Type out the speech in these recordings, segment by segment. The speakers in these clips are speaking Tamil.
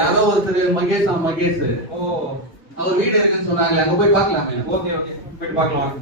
யாரோ ஒருத்தர் மகேஷ் ஓ அவர் வீடு இருக்குன்னு சொன்னாங்களே, அங்க போய் பார்க்கலாமே. ஓகே ஓகே போயிட்டு பார்க்கலாம்.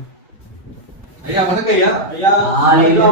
ஐயா வணக்கம் ஐயா. ஐயா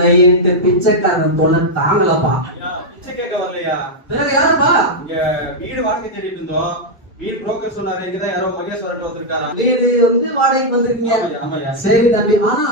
நையின்ட்டு பிச்சைக்காரன் தொல்லை தாங்கலப்பா. ஐயா பிச்சை கேட்க வரலையா? வேற யாருப்பா? இங்க வீடு வாடகை தேடிட்டு இருந்தோம். வீடு புரோக்கர் சொன்னாரு இங்கதான் யாரோ மகேஸ்வரன் வந்திருக்காரா. வீடு வந்து வாடகைக்கு வந்திருக்கீங்க. ஆமாய்யா, ஆமாய்யா. சரி தம்பி, ஆனா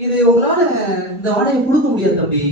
இது உங்களால இந்த வாடகை கொடுக்க முடியாது தம்பி.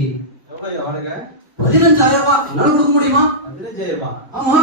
எவ்வளவு வாடகை? 15,000 ரூபாய். என்னால கொடுக்க முடியுமா? 15,000 ரூபாய். ஆமா.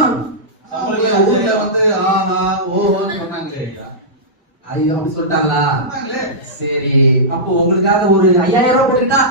சம்பளம் ஊர்ல வந்து ஆஹா ஓஹோன்னு சொன்னாங்களே ஐயா. ஐயோ அப்படி சொல்லிட்டாங்களா? சொன்னாங்களே. சரி, அப்போ உங்களுக்காக ஒரு 5,000 ரூபாய் போட்டுக்கிட்டா?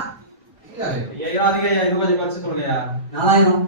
ஐயா, ஐயா அதிகம் ஐயா, இன்னும் கொஞ்சம் குறைச்சு சொல்லுங்கய்யா. 4,000.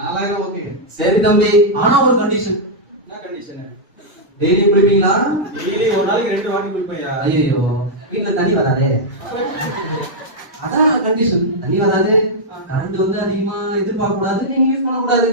4,000 ஓகே. சரி தம்பி, ஆனா ஒரு கண்டிஷன். என்ன கண்டிஷன்? டெய்லி குளிப்பீங்களா? டெய்லி ஒரு நாளைக்கு 2 வாட்டி குளிப்பேன்யா. ஐயோ, வீட்டுல தண்ணி வராதே. அதான் கண்டிஷன். தண்ணி வராது, கரண்ட் வந்து அதிகமா எதிர்பார்க்க கூடாது, நீங்க யூஸ் பண்ண கூடாது.